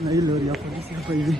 na hii lori ya polisi hapa hivi.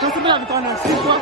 Kasmwel alikuwa anasikwa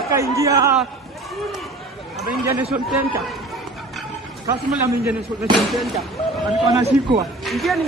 akaingia Nation Center. Kasmwel ameingia Nation Center. Alikuwa anasikwa.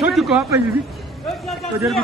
So tuko hapa hivi. Tujaribu.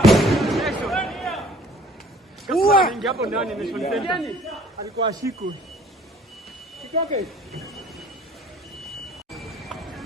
Kasmwel ameingia hapo ndani Nation Center. Alikuwa ashikwe. Kitoke.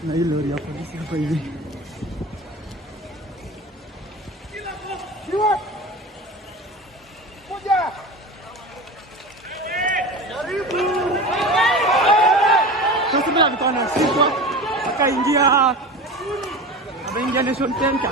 Na hii lori ya polisi hapa hivi. Kasmwel alikuwa anasikwa akaingia Nation Center.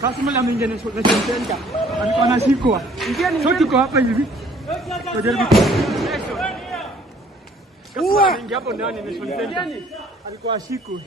Kasmwel ameingia Nation Center. Alikuwa anasikwa. So tuko hapa hivi. Tujaribu. Kasmwel ameingia hapo ndani Nation Center. Alikuwa ashikwe.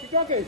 Kitoke.